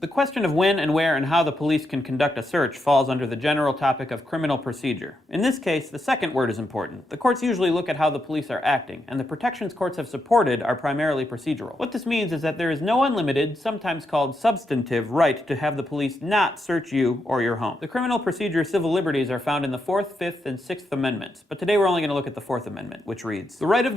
The question of when and where and how the police can conduct a search falls under the general topic of criminal procedure. In this case, the second word is important. The courts usually look at how the police are acting, and the protections courts have supported are primarily procedural. What this means is that there is no unlimited, sometimes called substantive, right to have the police not search you or your home. The criminal procedure civil liberties are found in the 4th, 5th, and 6th Amendments, but today we're only going to look at the 4th Amendment, which reads, "The right of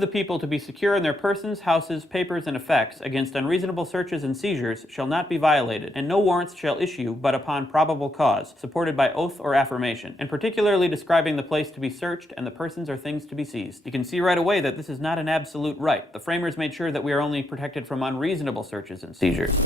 the people to be secure in their persons, houses, papers, and effects against unreasonable searches and seizures shall not be violated, and no warrants shall issue but upon probable cause, supported by oath or affirmation, and particularly describing the place to be searched and the persons or things to be seized." You can see right away that this is not an absolute right. The framers made sure that we are only protected from unreasonable searches and seizures.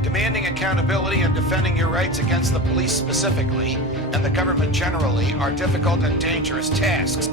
Demanding accountability and defending your rights against the police specifically, and the government generally, are difficult and dangerous tasks.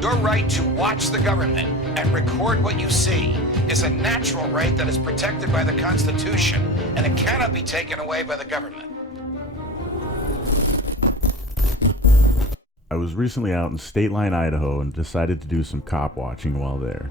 Your right to watch the government and record what you see is a natural right that is protected by the Constitution, and it cannot be taken away by the government. I was recently out in Stateline, Idaho, and decided to do some cop watching while there.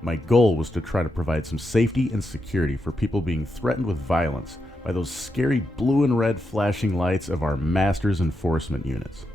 My goal was to try to provide some safety and security for people being threatened with violence by those scary blue and red flashing lights of our Masters enforcement units.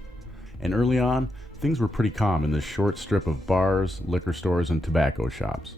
And early on, things were pretty calm in this short strip of bars, liquor stores, and tobacco shops.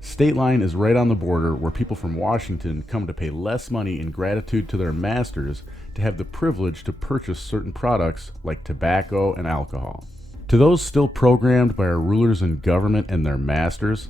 Stateline is right on the border where people from Washington come to pay less money in gratitude to their masters to have the privilege to purchase certain products like tobacco and alcohol. To those still programmed by our rulers in government and their masters,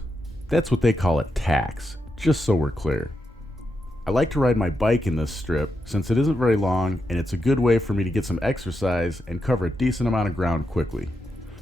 that's what they call a tax, just so we're clear. I like to ride my bike in this strip since it isn't very long and it's a good way for me to get some exercise and cover a decent amount of ground quickly.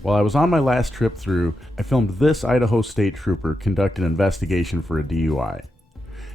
While I was on my last trip through, I filmed this Idaho state trooper conduct an investigation for a DUI.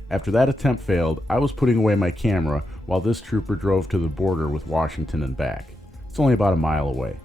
After that attempt failed, I was putting away my camera while this trooper drove to the border with Washington and back. It's only about a mile away.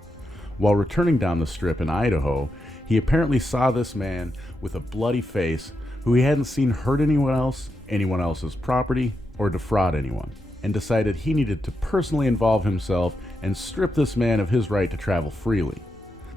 While returning down the strip in Idaho, he apparently saw this man with a bloody face who he hadn't seen hurt anyone else's property, or defraud anyone, and decided he needed to personally involve himself and strip this man of his right to travel freely.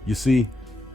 You see,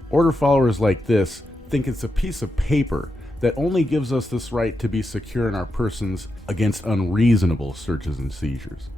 order followers like this think it's a piece of paper that only gives us this right to be secure in our persons against unreasonable searches and seizures.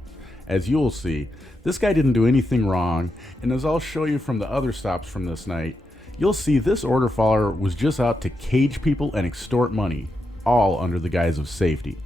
As you'll see, this guy didn't do anything wrong, and as I'll show you from the other stops from this night, you'll see this order follower was just out to cage people and extort money, all under the guise of safety.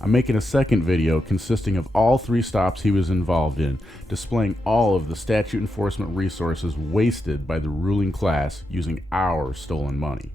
I'm making a second video consisting of all 3 stops he was involved in, displaying all of the statute enforcement resources wasted by the ruling class using our stolen money.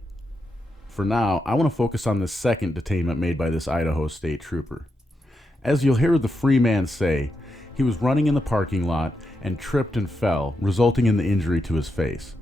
For now, I want to focus on this second detainment made by this Idaho state trooper. As you'll hear the free man say, he was running in the parking lot and tripped and fell, resulting in the injury to his face.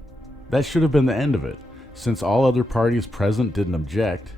That should have been the end of it, since all other parties present didn't object.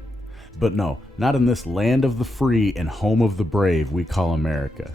But no, not in this land of the free and home of the brave we call America.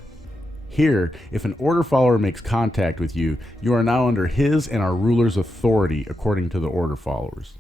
Here, if an order follower makes contact with you, you are now under his and our ruler's authority according to the order followers.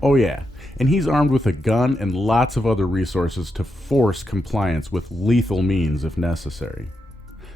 Oh yeah, and he's armed with a gun and lots of other resources to force compliance with lethal means if necessary.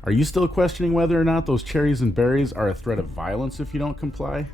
Are you still questioning whether or not those cherries and berries are a threat of violence if you don't comply?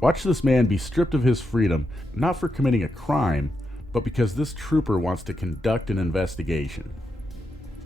Watch this man be stripped of his freedom, not for committing a crime, but because this trooper wants to conduct an investigation.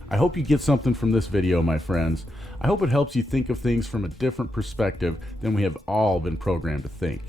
I hope you get something from this video, my friends. I hope it helps you think of things from a different perspective than we have all been programmed to think.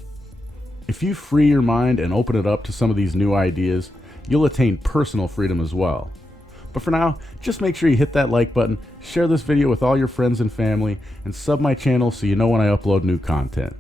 If you free your mind and open it up to some of these new ideas, you'll attain personal freedom as well. But for now, just make sure you hit that like button, share this video with all your friends and family, and sub my channel so you know when I upload new content.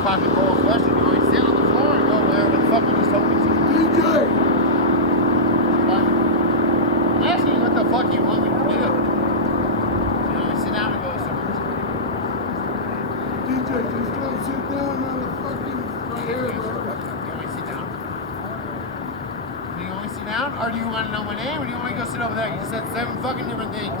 Or do you want to know my name, or do you want me to go sit over there? You said 7 fucking different things.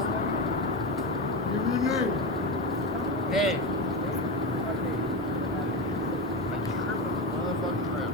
Give me your name. Hey. I'm tripping the motherfucking crap.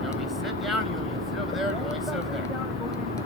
You want me to sit down? You want me to sit over there? You want me to sit over there?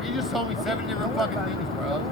You just told me 7 different fucking things, bro.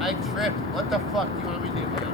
I tripped. What the fuck do you want me to do, man?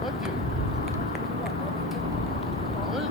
What, dude?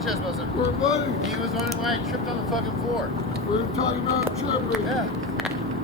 Just wasn't. We're buddies. He was wondering why I tripped on the fucking floor. We're talking about tripping. Yeah.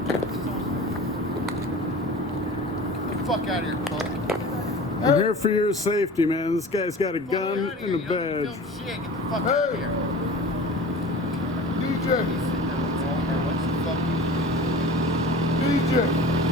Get the fuck out of here, punk. I'm here for your safety, man. This guy's got a gun and a badge. Shit, get the fuck out of here. DJ. What's the fuck? DJ.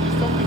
Just told me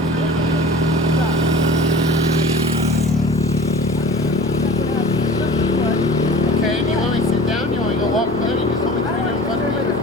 okay, do you want me to sit down? Do you want me to go walk with him? You just told me 3 different fucking things.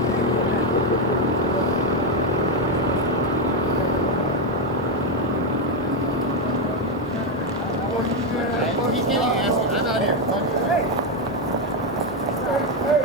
He can't even ask me. I'm out here. Fuck it.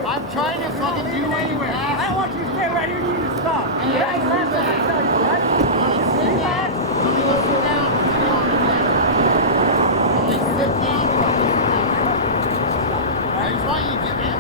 I'm trying to fucking do what you asked. I want you to stay right here. You need to stop. Hey, That's last time I tell you, right? Sit down. Let me go sit down. Sit down. Sit down. I just want you to get in.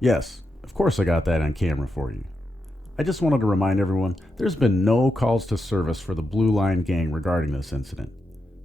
Yes, of course I got that on camera for you. I just wanted to remind everyone there's been no calls to service for the Blue Line gang regarding this incident.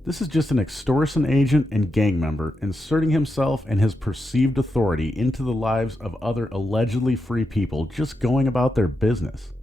This is just an extortion agent and gang member inserting himself and his perceived authority into the lives of other allegedly free people just going about their business.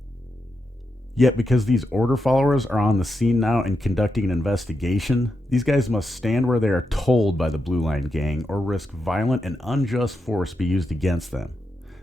Yet because these order followers are on the scene now and conducting an investigation, these guys must stand where they are told by the Blue Line gang or risk violent and unjust force be used against them.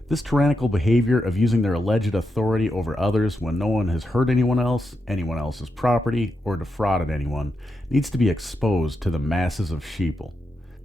This tyrannical behavior of using their alleged authority over others when no one has hurt anyone else's property, or defrauded anyone, needs to be exposed to the masses of sheeple.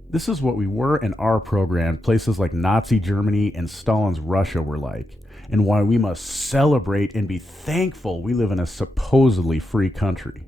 This is what we were and are programmed places like Nazi Germany and Stalin's Russia were like, and why we must celebrate and be thankful we live in a supposedly free country.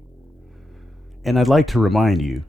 And I'd like to remind you,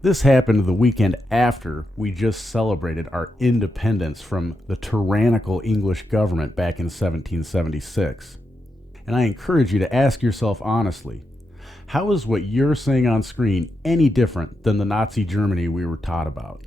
this happened the weekend after we just celebrated our independence from the tyrannical English government back in 1776. And I encourage you to ask yourself honestly, how is what you're seeing on screen any different than the Nazi Germany we were taught about?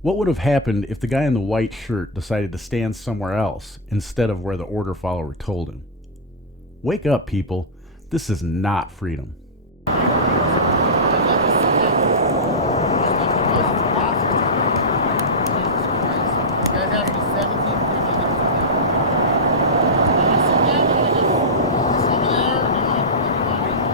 What would have happened if the guy in the white shirt decided to stand somewhere else instead of where the order follower told him? Wake up, people. This is not freedom.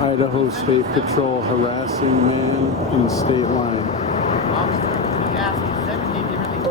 Idaho State Patrol harassing man in Stateline. He asked me 17 different things.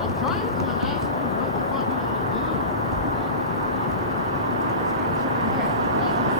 I'm trying to ask you what the fuck you want to do.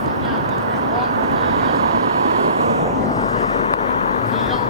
Sit down. Just walk over there. So you don't.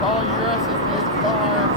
Call your assistant. Call our.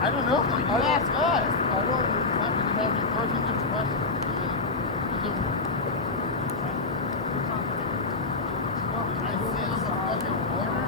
I don't know. You ask us. I don't. You have to have me 13 different questions. I sit on the fucking border.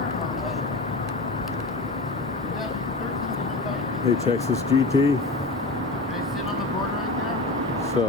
You have 13 different questions. Hey, Texas GT. Can I sit on the border right there? So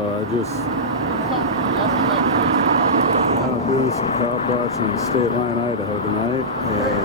I'm doing some cop watching in Stateline, Idaho tonight, and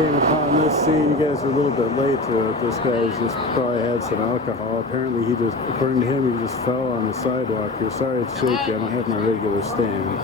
Came upon this scene, you guys are a little bit late to it. This guy's just probably had some alcohol. Apparently he just, according to him, he just fell on the sidewalk here. Sorry it's shaky, I don't have my regular stand.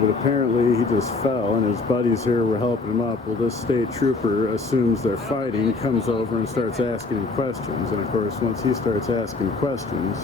But apparently he just fell and his buddies here were helping him up. Well, this state trooper assumes they're fighting, comes over and starts asking him questions. And of course, once he starts asking questions,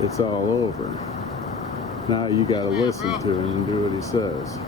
it's all over. Now you gotta listen to him and do what he says.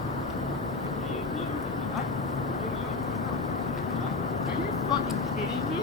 Are you fucking kidding me?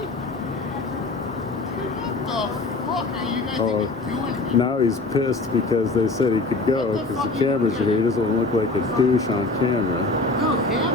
What the fuck are you guys Oh, even doing here? now he's pissed because they said he could go because the cameras are here. He doesn't want to look like a douche on camera. Who, him?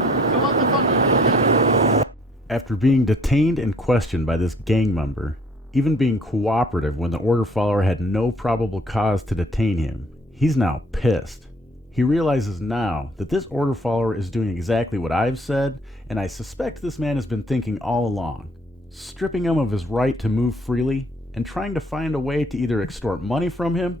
So what the fuck are you doing? After being detained and questioned by this gang member, even being cooperative when the order follower had no probable cause to detain him, he's now pissed. He realizes now that this order follower is doing exactly what I've said, and I suspect this man has been thinking all along, stripping him of his right to move freely and trying to find a way to either extort money from him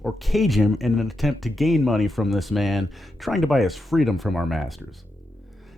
or cage him in an attempt to gain money from this man trying to buy his freedom from our masters.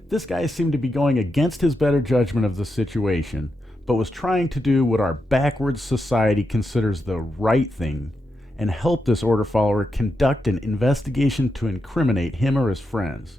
This guy seemed to be going against his better judgment of the situation, but was trying to do what our backwards society considers the right thing and help this order follower conduct an investigation to incriminate him or his friends.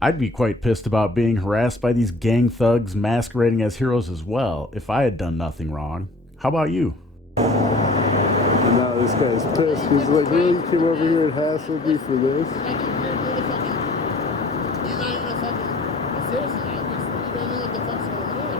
I'd be quite pissed about being harassed by these gang thugs masquerading as heroes as well if I had done nothing wrong. How about you? And now this guy's pissed. He's like, really? You came over here and hassled me for this? He's not even a fucking citizen. He doesn't know what the fuck's going on.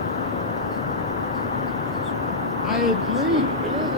I agree. It is a...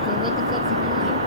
So what the fuck's he doing here?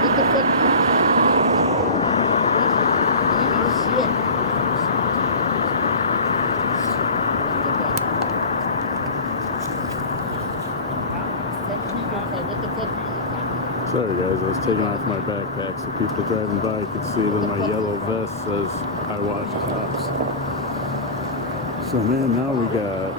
What the fuck? Shit. What the fuck? Sorry guys, I was taking off my backpack so people driving by could see that my yellow vest says, I watch cops. So man, now we got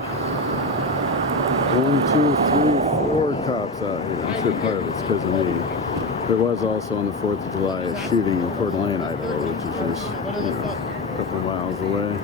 1, 2, 3, 4 cops out here. I'm sure part of it's because of me. There was also on the 4th of July a shooting in Stateline, Idaho, which is just a couple of miles away.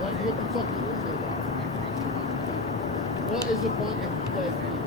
What the fuck is this? What is the point of you guys doing?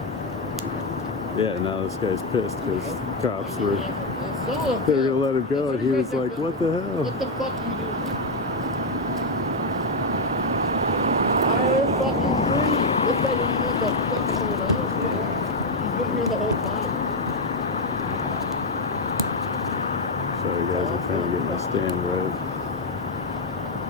Yeah, now this guy's pissed because cops were, they were gonna let him go and he was like, what the hell? What the fuck are you doing? I am fucking free. This guy didn't know what the fuck is going on. He's been here the whole time. Sorry guys, I'm trying to get my stand right.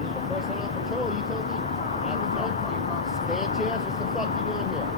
He's the person on patrol, you tell me. I haven't talked to you. Stand chance, what the fuck you doing here?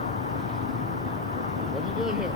What are you doing here?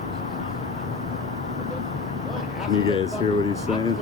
Can you guys hear what he's saying?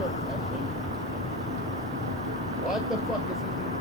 What the fuck is he doing?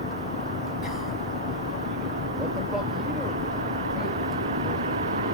What the fuck are you doing?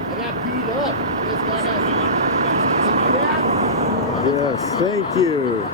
I got beat up. This guy has... Yes, thank you.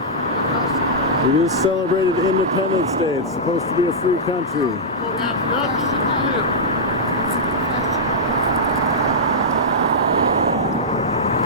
We just celebrated Independence Day. It's supposed to be a free country. That's nothing to do.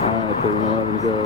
Alright, they're gonna let him go.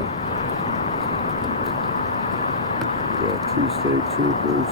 We got 2 state troopers.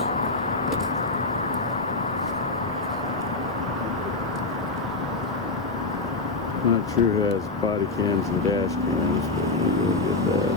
I'm not sure who has body cams and dash cams, but maybe we'll get that.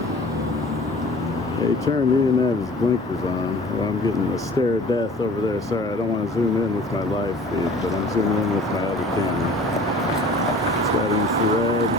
Yeah, he turned, he didn't have his blinkers on. Well, I'm getting a stare of death over there. Sorry, I don't want to zoom in with my live feed, but I'm zooming in with my other camera. It's got infrared.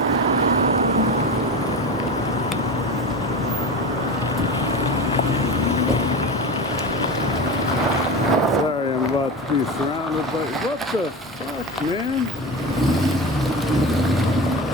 Sorry, I'm about to be surrounded, but what the fuck, man?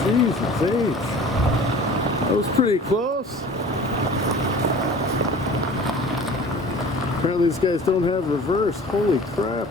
Jesus H. That was pretty close. Apparently these guys don't have reverse. Holy crap.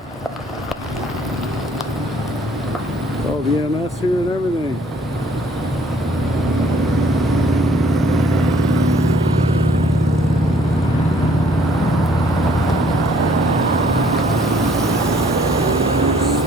All the EMS here and everything.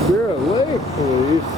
Spirit Lake Police.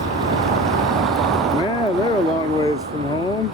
Man, they're a long ways from home.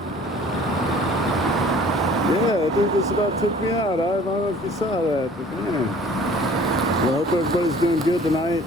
just about took me out. I don't know if you saw that, but man. Well, I hope everybody's doing good tonight.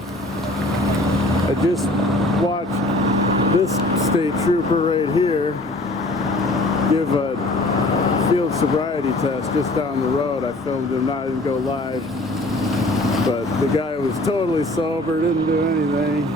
I just watched this state trooper right here give a field sobriety test just down the road. I filmed him, not even go live. But the guy was totally sober, didn't do anything.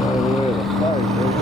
By the way, the fire truck.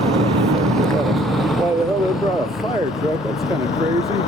Why the hell they brought a fire truck? That's kind of crazy.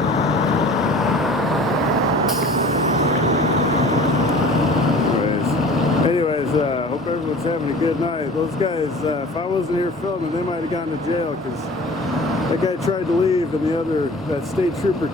Anyways, hope everyone's having a good night. Those guys, if I wasn't here filming, they might have gone to jail because that guy tried to leave and that state trooper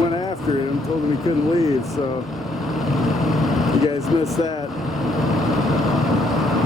went after him, told him he couldn't leave, so you guys missed that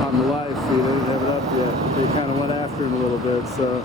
on the live feed. I didn't have it up yet, but they kind of went after him a little bit, so.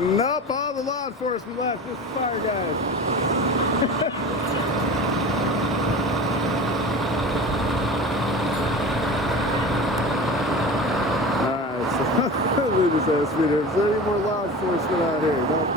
Nope, all the law enforcement left, just the fire guys. They just asked me, is there any more law enforcement out here? Nope.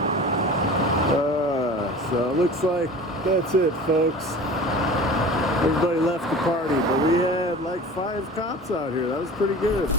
So it looks like that's it, folks. Everybody left the party, but we had like 5 cops out here. That was pretty good.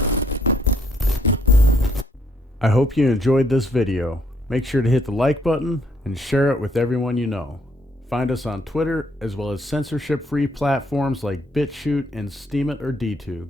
I hope you enjoyed this video. Make sure to hit the like button and share it with everyone you know. Find us on Twitter as well as censorship-free platforms like BitChute and Steemit or DTube.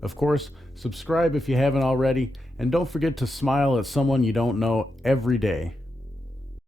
Of course, subscribe if you haven't already, and don't forget to smile at someone you don't know every day.